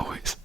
always.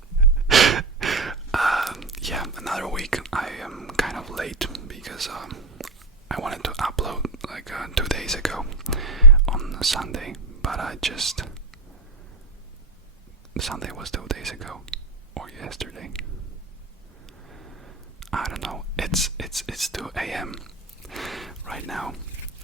Yeah, another week. I am kind of late because I wanted to upload like 2 days ago on Sunday, but Sunday was 2 days ago or yesterday. I don't know. It's 2 a.m. right now.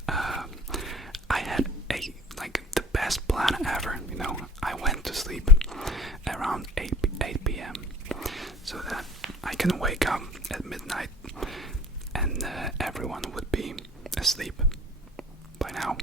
I had the best plan ever. I went to sleep around 8 p.m. so that I can wake up at midnight and everyone would be asleep by now.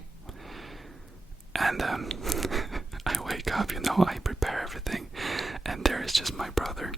And I wake up, I prepare everything, and there is just my brother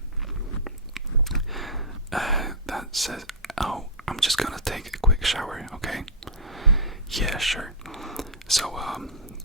that says, "Oh, I'm just gonna take a quick shower, okay?" Yeah, sure. So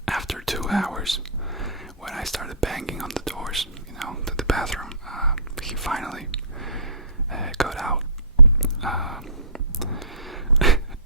after 2 hours, when I started banging on the doors, to the bathroom, he finally got out.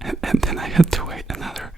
And then I had to wait another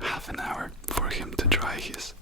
half an hour for him to dry his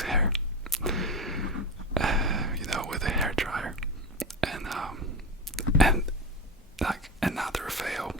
hair, with a hair dryer, and like another fail,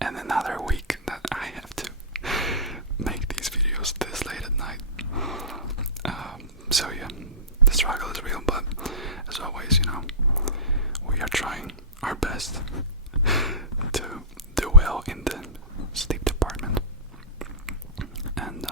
and another week that I have to make these videos this late at night. So yeah, the struggle is real, but as always, we are trying our best to do well in the sleep department. And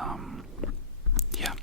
yeah,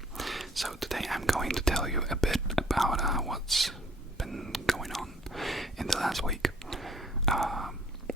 so today I'm going to tell you a bit about what's been going on in the last week.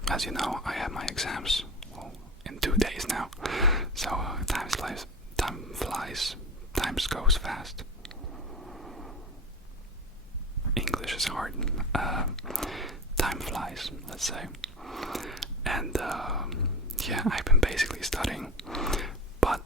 As you know, I have my exams in 2 days now, so time flies, time goes fast. English is hard. Time flies, let's say. And yeah, I've been basically studying, but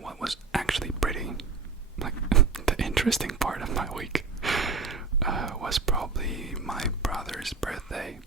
what was actually pretty, the interesting part of my week was probably my brother's birthday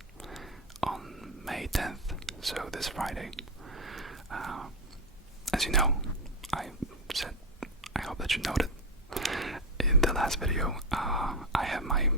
on May 10th, so this Friday. As you know, I hope that you noted in the last video, I have my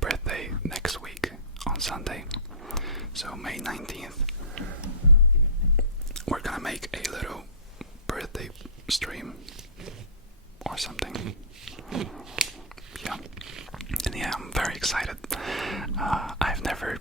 birthday next week on Sunday, so May 19th. We're gonna make a little birthday stream or something. Yeah, and yeah, I'm very excited. I've never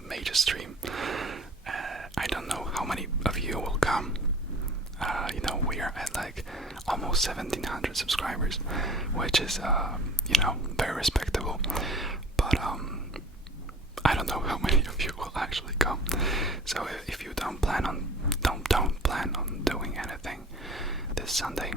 made a stream. I don't know how many of you will come. We are at almost 1,700 subscribers, which is very respectable. But I don't know how many of you will actually come. So if you don't plan on doing anything this Sunday,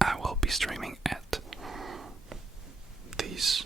I will be streaming at this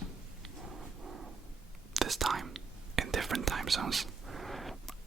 time in different time zones.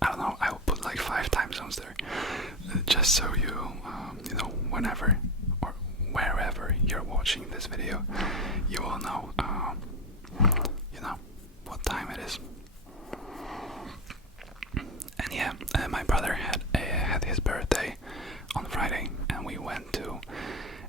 I don't know, I will put 5 time zones there, just so you whenever or wherever you're watching this video, you will know what time it is. And yeah, my brother had his birthday on Friday, and we went to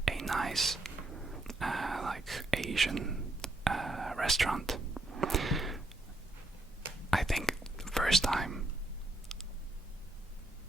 a nice Asian restaurant. I think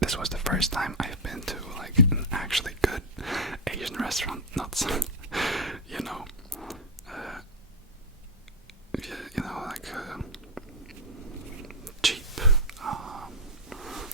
this was the first time I've been to an actually good Asian restaurant, not some cheap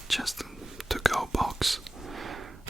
just to go box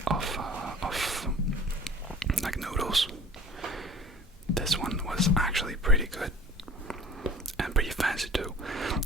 of noodles. This one was actually pretty good and pretty fancy too.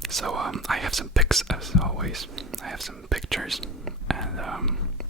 So I have some pics, as always. I have some pictures, and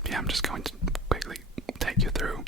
yeah, I'm just going to quickly take you through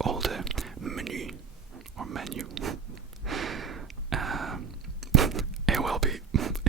all the menu. It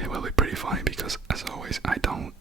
will be pretty funny because, as always, I don't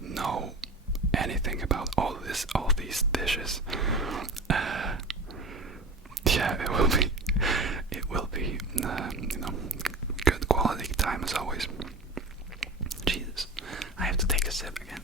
know anything about all these dishes. Yeah, it will be good quality time as always. Jesus, I have to take a sip again.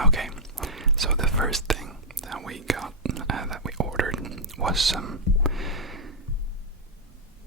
Okay, so the first thing that we ordered was was some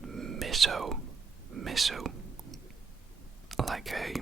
miso, like a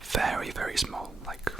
very, very small, like,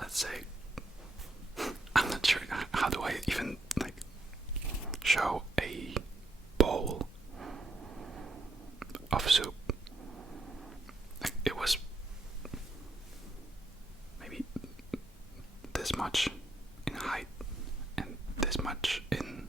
let's say, I'm not sure how do I even like show a bowl of soup. Like, it was maybe this much in height and this much in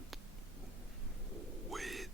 width,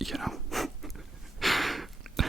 you know.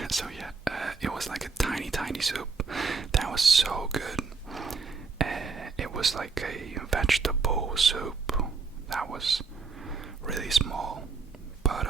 So yeah, it was like a tiny soup that was so good. It was like a vegetable soup that was really small, but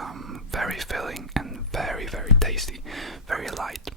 very filling and very, very tasty, very light.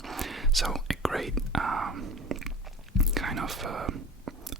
So a great kind of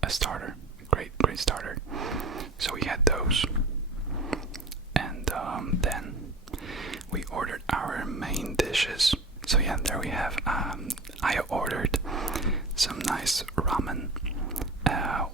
a starter, great starter. So we had those, and then we ordered our main dishes. So yeah, there we have. I ordered some nice ramen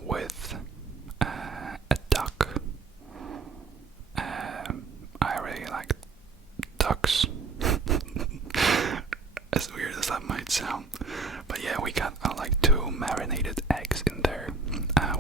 with a duck. I really like ducks. As weird as that might sound, but yeah, we got like 2 marinated eggs in there.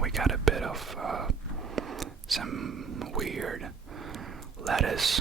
We got a bit of some weird lettuce.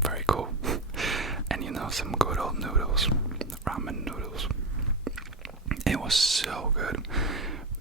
Very cool. And you know, some good old noodles, ramen noodles. It was so good,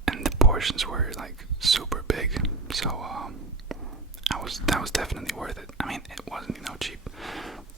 and the portions were like super big. So that was definitely worth it. I mean, it wasn't, you know, cheap,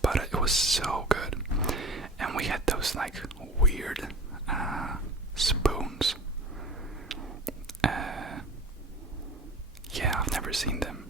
but it was so good. And we had those like weird spoons. Yeah, I've never seen them,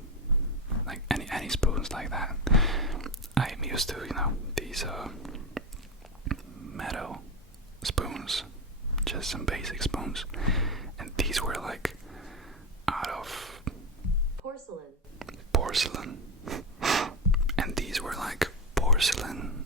like any spoons like that. I'm used to, you know, these metal spoons, just some basic spoons, and these were like out of porcelain, and these were like porcelain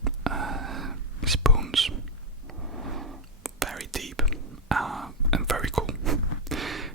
spoons, very deep and very cool.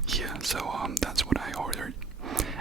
Yeah, so that's what I ordered,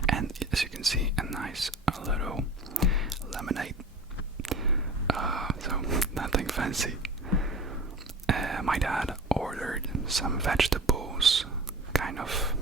and as you can see, a nice little lemonade. So nothing fancy. My dad ordered some vegetables, kind of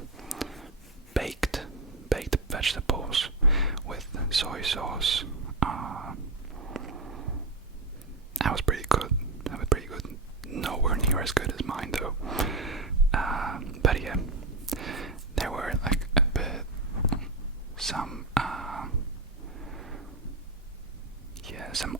baked vegetables with soy sauce. That was pretty good. Nowhere near as good as mine though. But yeah, there were like a bit, some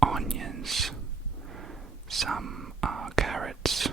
onions, some carrots,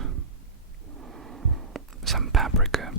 some paprika,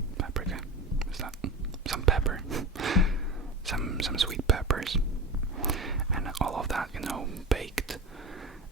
is that some pepper, some sweet peppers, and all of that, you know, baked.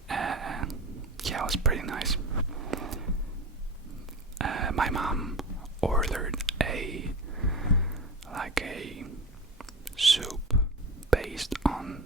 Yeah, it was pretty nice. My mom ordered a soup based on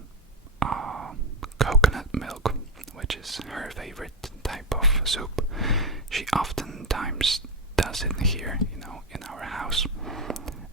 coconut milk, which is her favorite type of soup. She oftentimes does it here, you know, in our house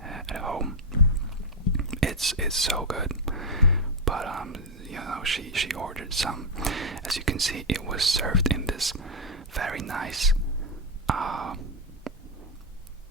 at home. It's so good, but you know, she ordered some. As you can see, it was served in this very nice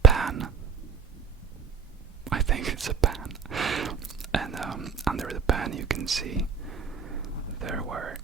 pan. I think it's a pan, and under the pan you can see there were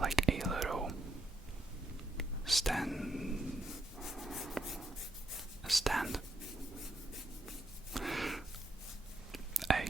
like a little stand.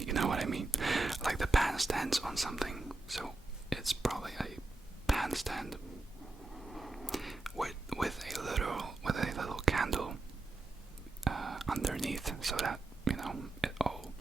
You know what I mean? Like the pan stands on something, so it's probably a pan stand with a little candle underneath, so that, you know, it all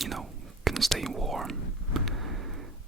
you know, can stay warm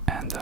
and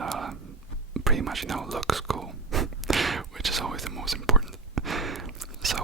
pretty much, you know, looks cool, which is always the most important. So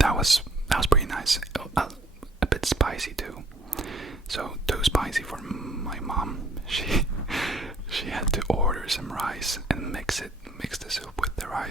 that was pretty nice. A bit spicy too. So too spicy for my mom. She had to order some rice and mix the soup with the rice.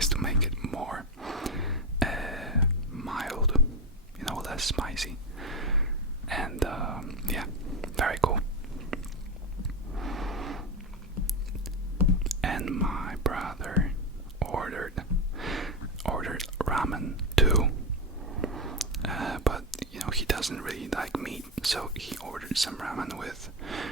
So he ordered some ramen with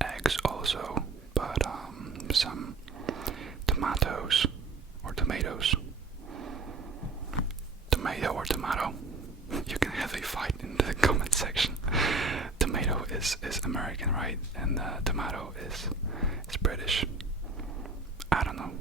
eggs also, but some tomatoes or tomatoes. Tomato or tomato? You can have a fight in the comment section. Tomato is American, right? And tomato is British. I don't know.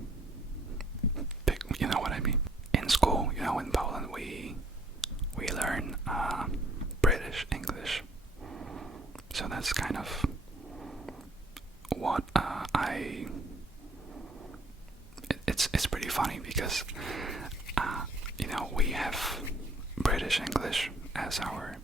You know what I mean? In school, you know, in Poland, we learn British English. So that's kind of what it's pretty funny because you know, we have British English as our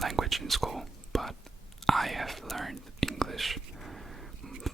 language in school, but I have learned English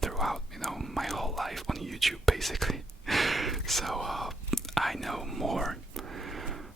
throughout, you know, my whole life on YouTube, basically. So I know more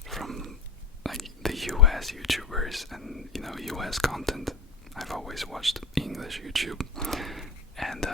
from like the US YouTubers and, you know, US content. I've always watched English YouTube, and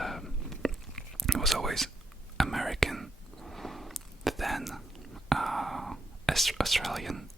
it was always American, then Australian,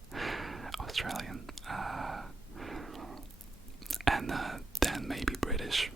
and then maybe British.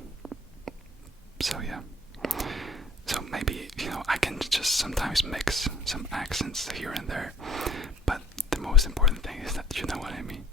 So yeah. So maybe, you know, I can just sometimes mix some accents here and there, but the most important thing is that you know what I mean.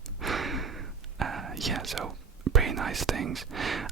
Yeah, so pretty nice things.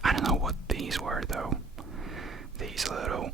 I don't know what these were though. These little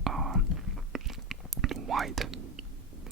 white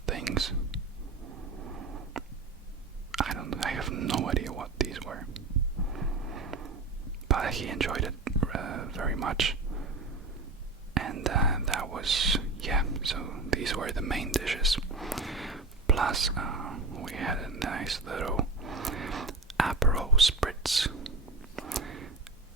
things. I have no idea what these were. But he enjoyed it very much. And that was, yeah, so these were the main dishes. Plus, we had a nice little Aperol Spritz.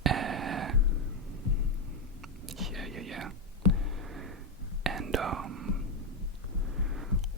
Yeah. And,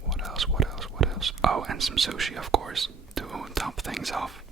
what else? Oh, and some sushi, of course, to top things off.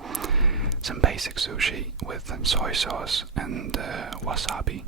Some basic sushi with soy sauce and wasabi.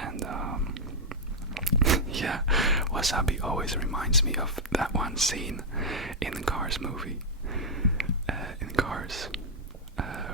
And yeah, wasabi always reminds me of that one scene in the Cars movie. In Cars,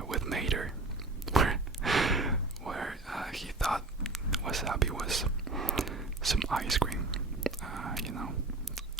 with Mater, where he thought wasabi was some ice cream. You know,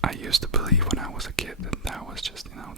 I used to believe when I was a kid that was just, you know,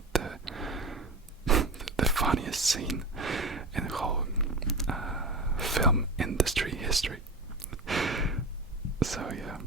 the funniest scene in the whole film industry history. So yeah,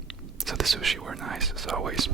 so the sushi were nice as always.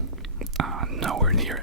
Nowhere near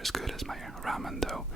as good as my ramen though.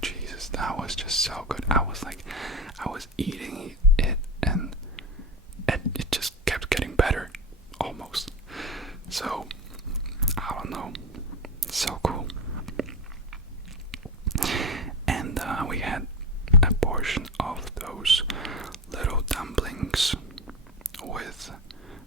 Jesus, that was just so good. I was eating it and it just kept getting better, almost. So I don't know, so cool. And we had a portion of those little dumplings with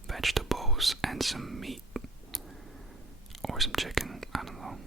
vegetables and some meat or some chicken. I don't know.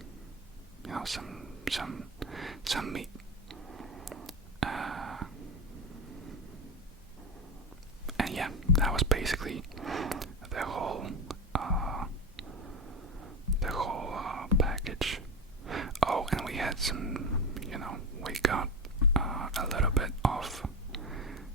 You know, some meat. And yeah, that was basically the whole package. Oh, and we had some, you know, we got a little bit of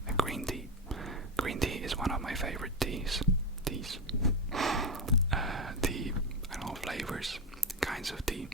a green tea. Green tea is one of my favorite teas. I don't know, flavors, kinds of tea.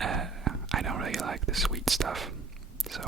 I don't really like the sweet stuff, so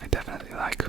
I definitely like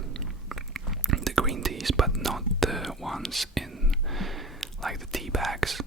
the green teas, but not the ones in like the tea bags.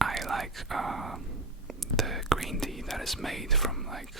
I like the green tea that is made from like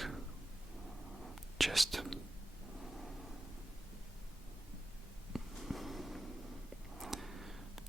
just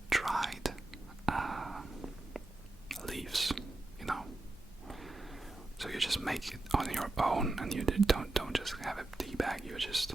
dried leaves, you know. So you just make it on your own, and you don't just have a tea bag. You just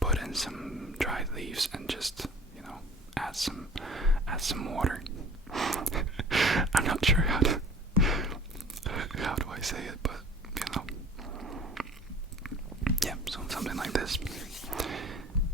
put in some dried leaves and just, you know, add some water. I'm not sure how do I say it, but you know, yeah, so something like this.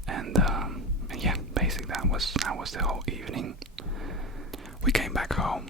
And yeah, basically that was the whole evening. We came back home.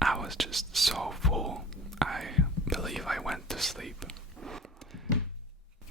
I was just so full. I believe I went to sleep.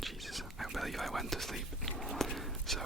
Jesus, I believe I went to sleep. So,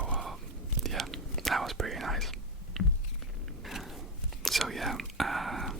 yeah, that was pretty nice. So, yeah, I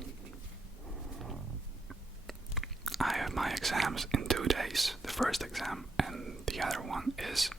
have my exams in 2 days. The first exam and the other one is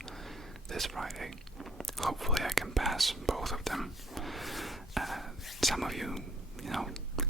this Friday. Hopefully I can pass both of them. Some of you,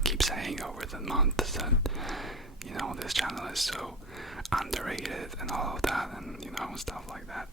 keep saying over the months that, this channel is so underrated and all of that, and, stuff like that,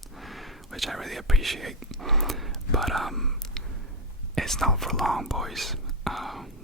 which I really appreciate. But, it's not for long, boys.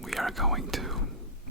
We are going to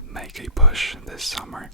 make a push this summer,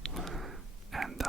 and,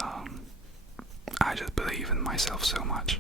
I just believe in myself so much.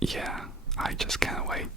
Yeah, I just can't wait.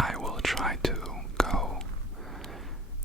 I will try to go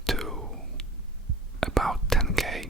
to about 10k,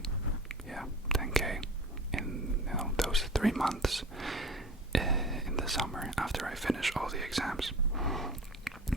yeah, 10k in those 3 months in the summer after I finish all the exams.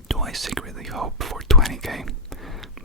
Do I secretly hope for 20k?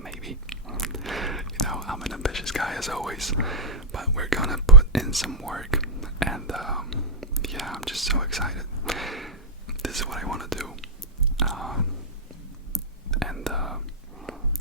Maybe. I'm an ambitious guy as always, but we're gonna put in some work, and yeah, I'm just so excited. This is what I want to do. And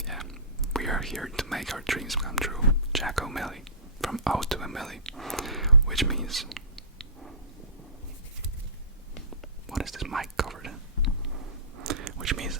yeah, we are here to make our dreams come true. Jack O'Malley, from O to Emily, which means, what is this mic covered in? Which means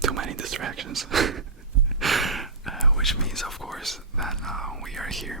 too many distractions. Which means, of course, that we are here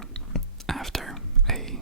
after a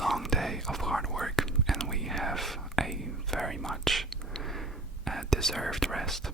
long day of hard work, and we have a very much deserved rest.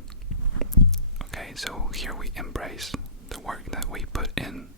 Okay, so here we embrace the work that we put in,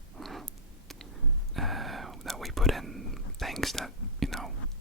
things that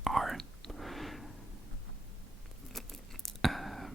are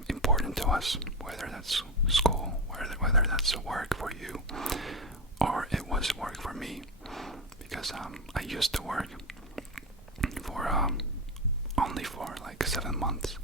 important to us, whether that's school, whether that's work for you, or it was work for me, because I used to work for only for like 7 months,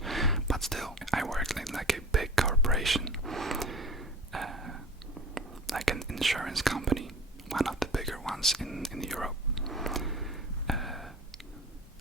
but still I worked in like a big corporation, like an insurance company, one of the bigger ones in Europe.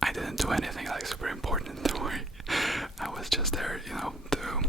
I didn't do anything like super important, don't worry. I was just there, to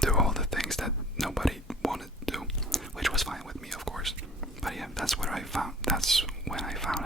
do all the things that nobody wanted to do, which was fine with me, of course. But yeah, that's when I found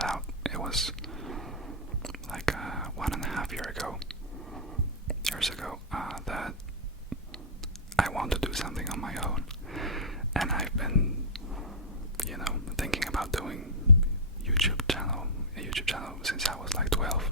out. It was like 1.5 years ago, that I want to do something on my own, and I've been, thinking about doing a YouTube channel since I was like 12.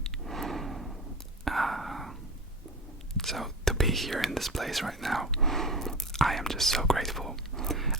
So to be here in this place right now, I am just so grateful.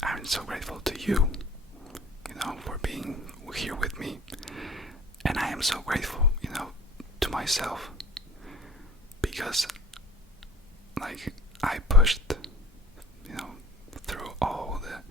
I'm so grateful to you, for being here with me, and I am so grateful, to myself, because like I pushed, through all the,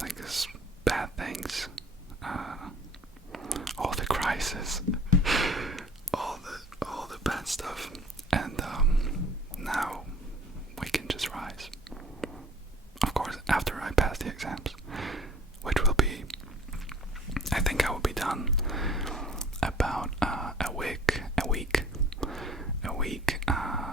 like this bad things, all the crisis, all the bad stuff, and now we can just rise. Of course, after I pass the exams, which will be, I think I will be done about a week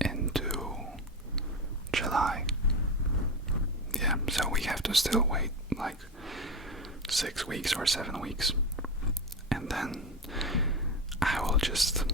into July. Yeah, so we have to still wait like 6 weeks or 7 weeks, and then I will just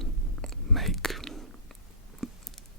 make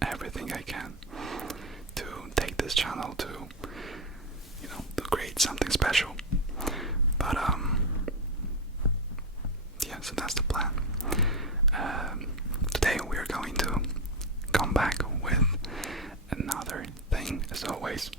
everything I can to take this channel to, to create something special. But yeah, so that's the plan. Today we are going to come back with another thing. As always,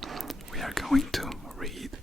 we are going to read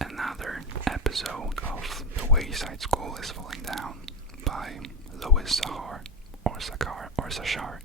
another episode of The Wayside School is Falling Down by Louis Sachar, or Sachar.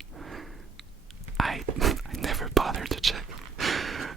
I never bothered to check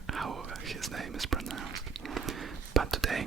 how his name is pronounced. But today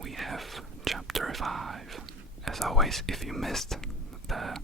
we have chapter 5. As always, if you missed the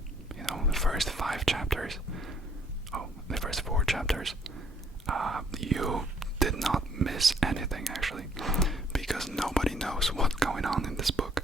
knows what's going on in this book,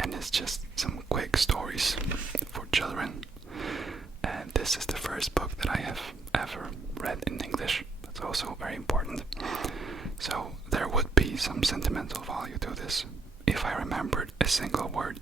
and it's just some quick stories for children. And this is the first book that I have ever read in English. That's also very important. So there would be some sentimental value to this if I remembered a single word,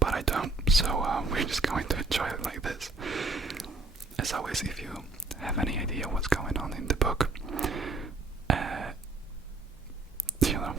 but I don't, so we're just going to enjoy it like this. As always, if you have any idea what's going on in the book, you know,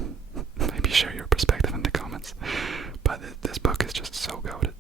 maybe share your perspective in the comments. But this book is just so goated.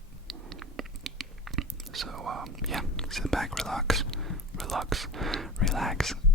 So yeah, sit back, relax,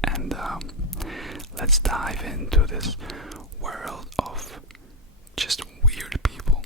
and let's dive into this world of just weird people.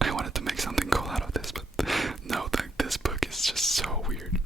I wanted to make something cool out of this, but no, this book is just so weird.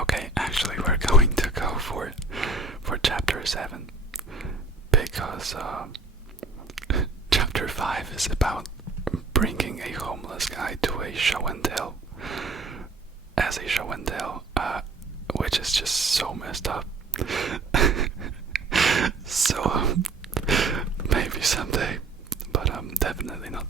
Okay, actually we're going to go for chapter 7, because chapter 5 is about bringing a homeless guy to a show and tell, as a show and tell, which is just so messed up. So maybe someday, but definitely not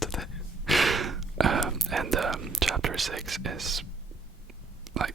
today. And chapter 6 is like,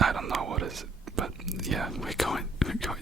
I don't know what is it, but yeah, we're going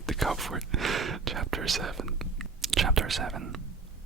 to go for it. Chapter 7,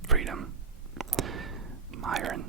Freedom. Myon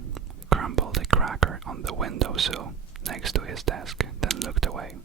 crumbled a cracker on the windowsill next to his desk, then looked away.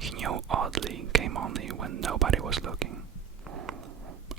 He knew Oddly came only when nobody was looking.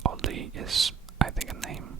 Oddly is, I think, a name.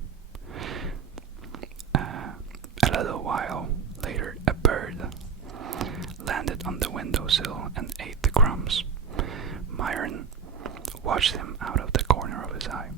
A little while later, a bird landed on the windowsill and ate the crumbs. Myon watched him out of the corner of his eye.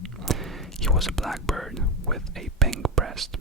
He was a black bird with a pink breast.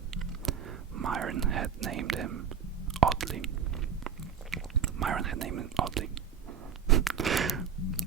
Myon had named him Oddly. Myon had named him Oddly.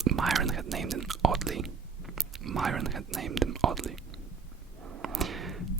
Myon had named him Oddly. Myon had named him Oddly.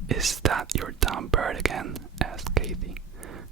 Is that your dumb bird again? Asked Kathy.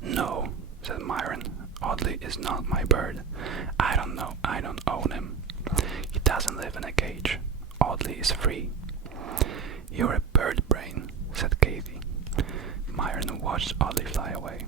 No, said Myon. Oddly is not my bird. I don't know. I don't own him. He doesn't live in a cage. Oddly is free. You're a bird brain, said Kathy. Myon watched Oddly fly away.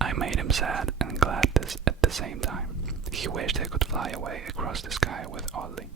I made him sad and glad at the same time. He wished he could fly away across the sky with Oddly.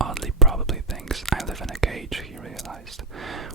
Oddly probably thinks I live in a cage, he realized.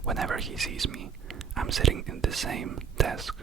Whenever he sees me, I'm sitting in the same desk.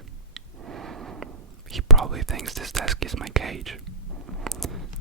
He probably thinks this desk is my cage.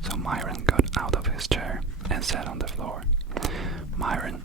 So Myon got out of his chair and sat on the floor. Myon,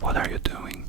what are you doing?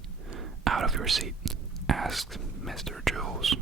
Out of your seat, asked Mr. Jules.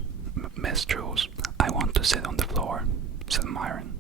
Miss Jules, I want to sit on the floor, said Myon.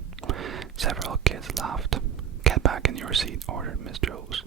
Several kids laughed. Get back in your seat, ordered Miss Jules.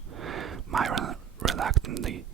Myon reluctantly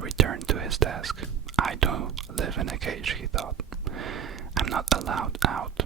returned to his desk. I don't live in a cage, he thought. I'm not allowed out.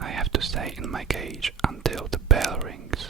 I have to stay in my cage until the bell rings.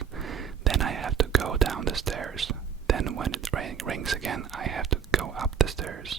Then I have to go down the stairs. Then when it rings again, I have to go up the stairs.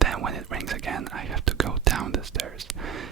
Then when it rings again, I have to go down the stairs.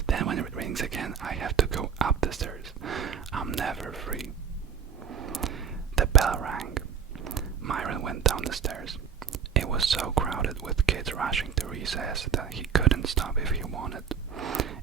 Then when it rings again, I have to go up the stairs. I'm never free. The bell rang. Myon went down the stairs. It was so crowded with kids rushing to recess that he couldn't stop if he wanted.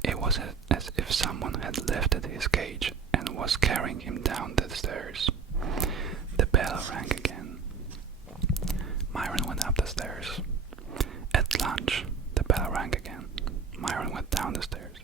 It was as if someone had lifted his cage and was carrying him down the stairs. The bell rang again. Myon went up the stairs. At lunch, the bell rang again. Myon went down the stairs.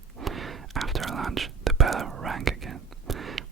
After lunch, the bell rang again.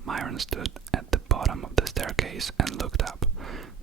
Myon stood at the bottom of the staircase and looked up.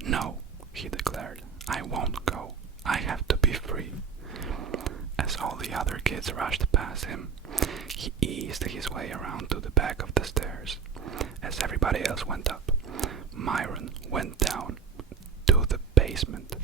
No, he declared. I won't go. I have to be free. As all the other kids rushed past him, he eased his way around to the back of the stairs. As everybody else went up, Myon went down to the basement.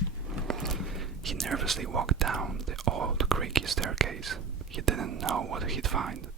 He nervously walked down the old creaky staircase. He didn't know what he'd find,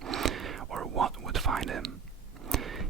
or what would find him.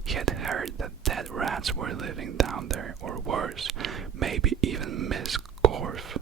He had heard that dead rats were living down there, or worse, maybe even Miss Gorf.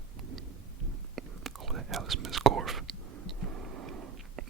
Who the hell is Miss Gorf?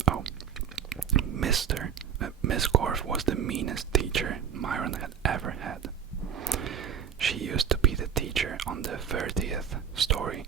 Oh, Miss Gorf was the meanest teacher Myon had ever had. She used to be the teacher on the 30th story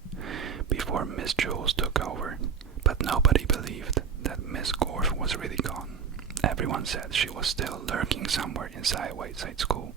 before Miss Jules took over, but nobody believed that Miss Gorf was really gone. Everyone said she was still lurking somewhere inside Wayside School.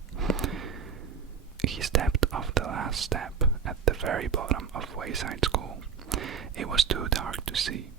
He stepped off the last step at the very bottom of Wayside School. It was too dark to see.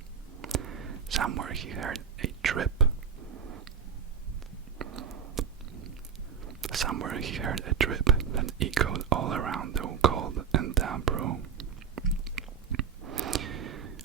Somewhere he heard a drip. Somewhere he heard a drip that echoed all around the cold and damp room.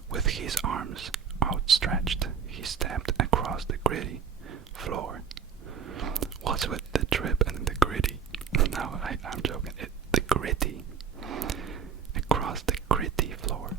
With his arms outstretched, he stepped across the gritty floor. What's with the drip and the gritty? No, I'm joking. The gritty. Across the gritty floor.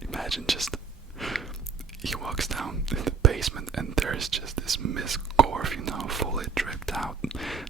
Imagine just he walks down in the basement and there's just this Miss Gorf, fully dripped out,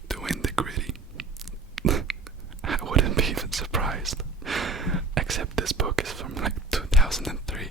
doing the gritty. I wouldn't be even surprised. Except this book is from like 2003.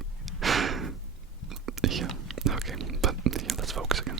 Yeah, okay, but yeah, let's focus again.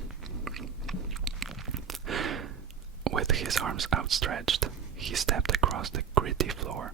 With his arms outstretched, he stepped across the gritty floor.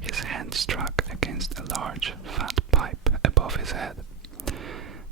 His hand struck against a large, fat pipe above his head.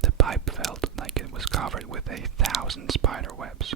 The pipe felt like it was covered with 1,000 spider webs.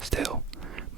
Still,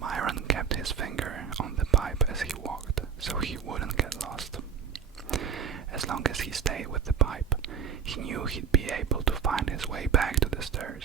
Myon kept his finger on the pipe as he walked, so he wouldn't get lost. As long as he stayed with the pipe, he knew he'd be able to find his way back to the stairs.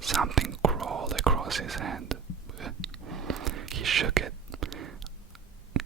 Something crawled across his hand. He shook it.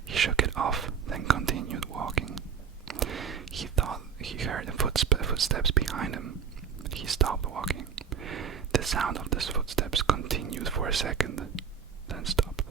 He shook it off, then continued walking. He thought he heard footsteps behind him. He stopped walking. The sound of these footsteps continued for a second, then stopped.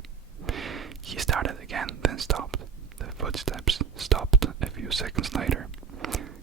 He started again, then stopped. The footsteps stopped a few seconds later.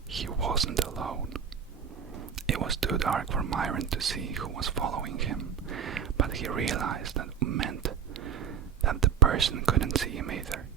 He wasn't alone. It was too dark for Myon to see who was following him, but he realized that meant that the person couldn't see him either.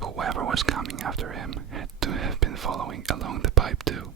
Whoever was coming after him had to have been following along the pipe too.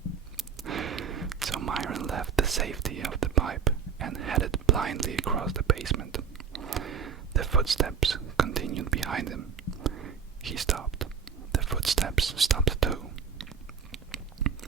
So Myon left the safety of the pipe and headed blindly across the basement. The footsteps continued behind him. He stopped. The footsteps stopped too.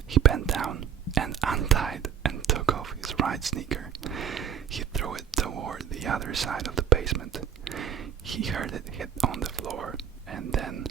He bent down and untied and took off his right sneaker. He threw it toward the other side of the basement. He heard it hit on the floor, and then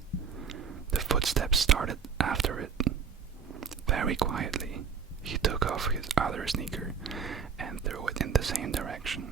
the footsteps started after it. Very quietly, he took off his other sneaker and threw it in the same direction.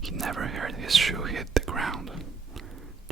He never heard his shoe hit the ground.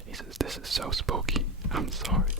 Jesus, this is so spooky. I'm sorry.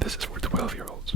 This is for 12-year-olds.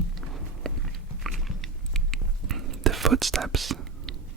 The footsteps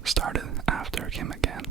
started after him again.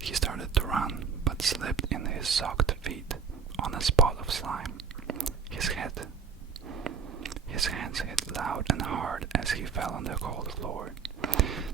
He started to run, but slipped in his socked feet on a spot of slime. His hands hit loud and hard as he fell on the cold floor.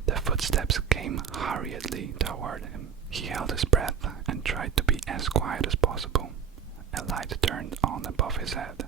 The footsteps came hurriedly toward him. He held his breath and tried to be as quiet as possible. A light turned on above his head.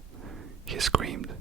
He screamed,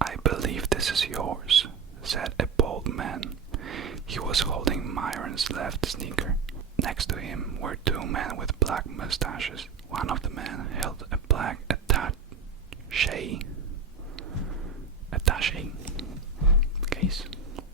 "I believe this is yours," said a bald man. He was holding Myron's left sneaker. Next to him were two men with black mustaches. One of the men held a black Attache case.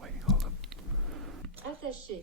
Wait, hold up. Attache.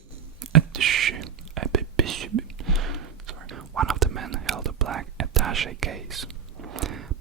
Sorry. One of the men held a black Attache case.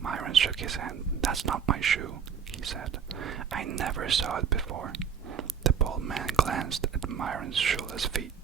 Myon shook his hand. "That's not my shoe," he said. "I never saw it before." The bald man glanced at Myron's shoeless feet.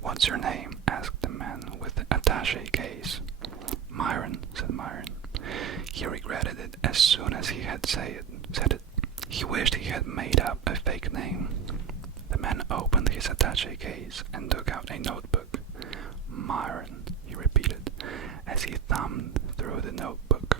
"What's your name?" asked the man with the Attache case. "Myon," said Myon. He regretted it as soon as he had said it. He wished he had made up a fake name. The man opened his Attache case and took out a notebook. "Myon," he repeated, as he thumbed through the notebook.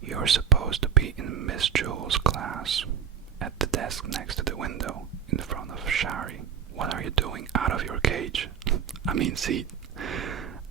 "You're supposed to be in Miss Jules' class, at the desk next to the window, in front of Shari. What are you doing out of your cage? Seat,"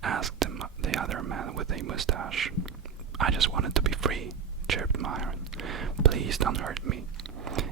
asked the other man with a mustache. "I just wanted to be free," chirped Myon. "Please don't hurt me.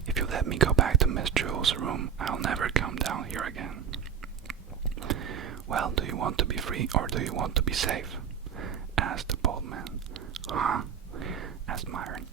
If you let me go back to Miss Jules' room, I'll never come down here again." Well, do you want to be free or do you want to be safe? Asked the bald man. Huh? Asked Myon.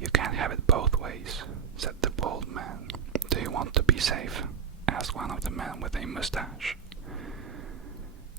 You can't have it both ways, said the bald man. Do you want to be safe? Asked one of the men with a mustache.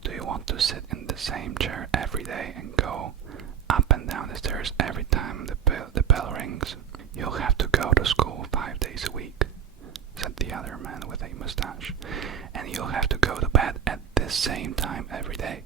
Do you want to sit in the same chair every day and go up and down the stairs every time the bell rings? You'll have to go to school 5 days a week, said the other man with a mustache, and you'll have to go to bed at the same time every day.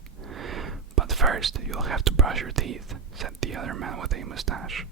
But first, you'll have to brush your teeth, said the other man with a mustache,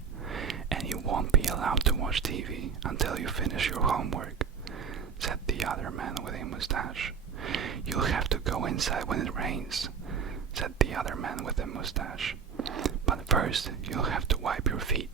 and you won't be allowed to watch TV until you finish your homework, said the other man with a mustache. You'll have to go inside when it rains, said the other man with a mustache. But first, you'll have to wipe your feet,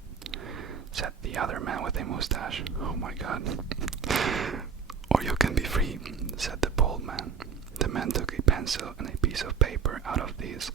said the other man with a mustache. Oh my god. Or you can be free, said the bald man. The man took a pencil and a piece of paper out of his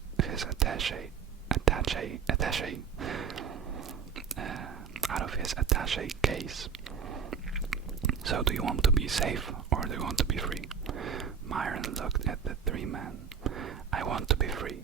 attache case. So do you want to be safe or do you want to be free? Myon looked at the three men. I want to be free,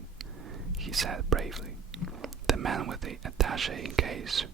he said bravely. The man with the attache case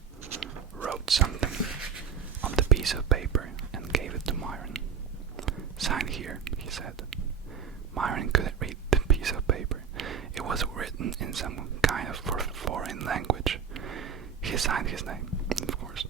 wrote something on the piece of paper and gave it to Myon. Sign here, he said. Myon couldn't read the piece of paper. It was written in some kind of foreign language. He signed his name, of course.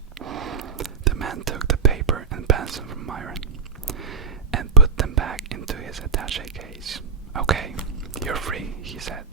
The man took the paper and pencil from Myon and put them back into his attache case. Okay, you're free, he said.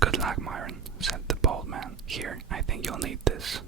Good luck, Myon, said the bald man. Here, I think you'll need this.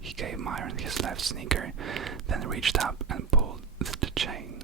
He gave Myon his left sneaker, then reached up and pulled the chain.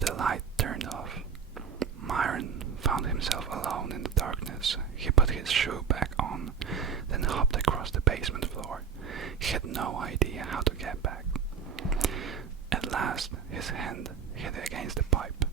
The light turned off. Myon found himself alone in the darkness. He put his shoe back on, then hopped across the basement floor. He had no idea how to get back. At last, his hand hit against the pipe,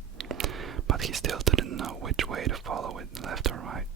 but he still didn't know which way to follow it, left or right.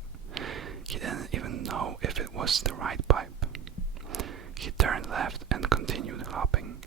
He didn't even know if it was the right pipe. He turned left and continued hopping,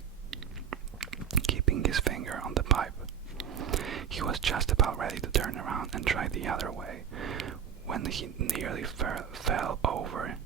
keeping his finger on the pipe. He was just about ready to turn around and try the other way when he nearly fell over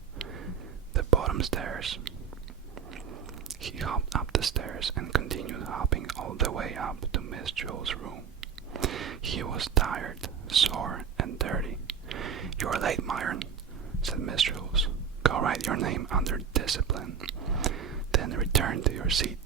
the bottom stairs. He hopped up the stairs and continued hopping all the way up to Miss Jules' room. He was tired, sore, and dirty. You're late, Myon, said Miss Jules. Go write your name under discipline. Then return to your seat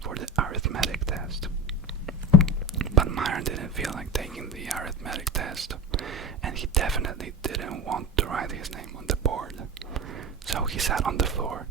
for the arithmetic test. But Myon didn't feel like taking the arithmetic test, and he definitely didn't want to write his name on the board. So he sat on the floor,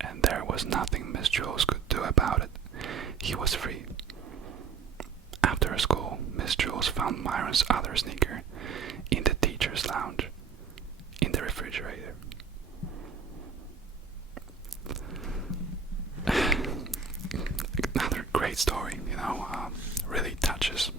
and there was nothing Miss Jules could do about it. He was free. After school, Miss Jules found Myron's other sneaker in the teacher's lounge, in the refrigerator. Another great story, really touches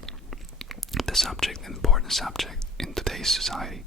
the subject, an important subject in today's society.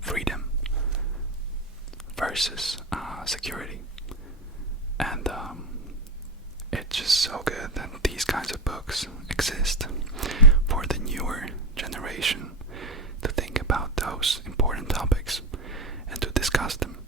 Freedom versus security. And it's just so good that these kinds of books exist for the newer generation to think about those important topics and to discuss them,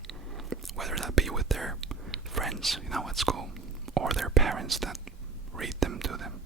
whether that be with their friends, at school, or their parents that read them to them,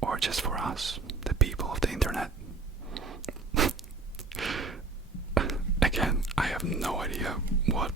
or just for us, the people of the internet. Again, I have no idea what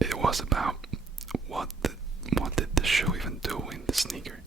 it was about. What did the shoe even do in the sneaker?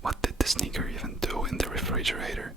What did the sneaker even do in the refrigerator?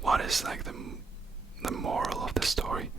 What is like the moral of the story?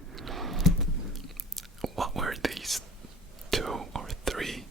What were these 2 or 3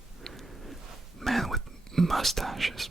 men with mustaches?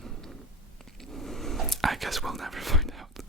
I guess we'll never find out.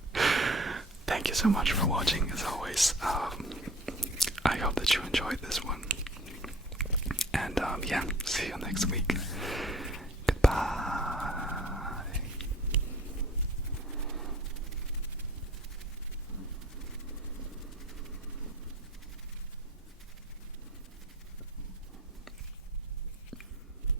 Thank you so much for watching, as always. I hope that you enjoyed this one. And yeah, see you next week. Goodbye.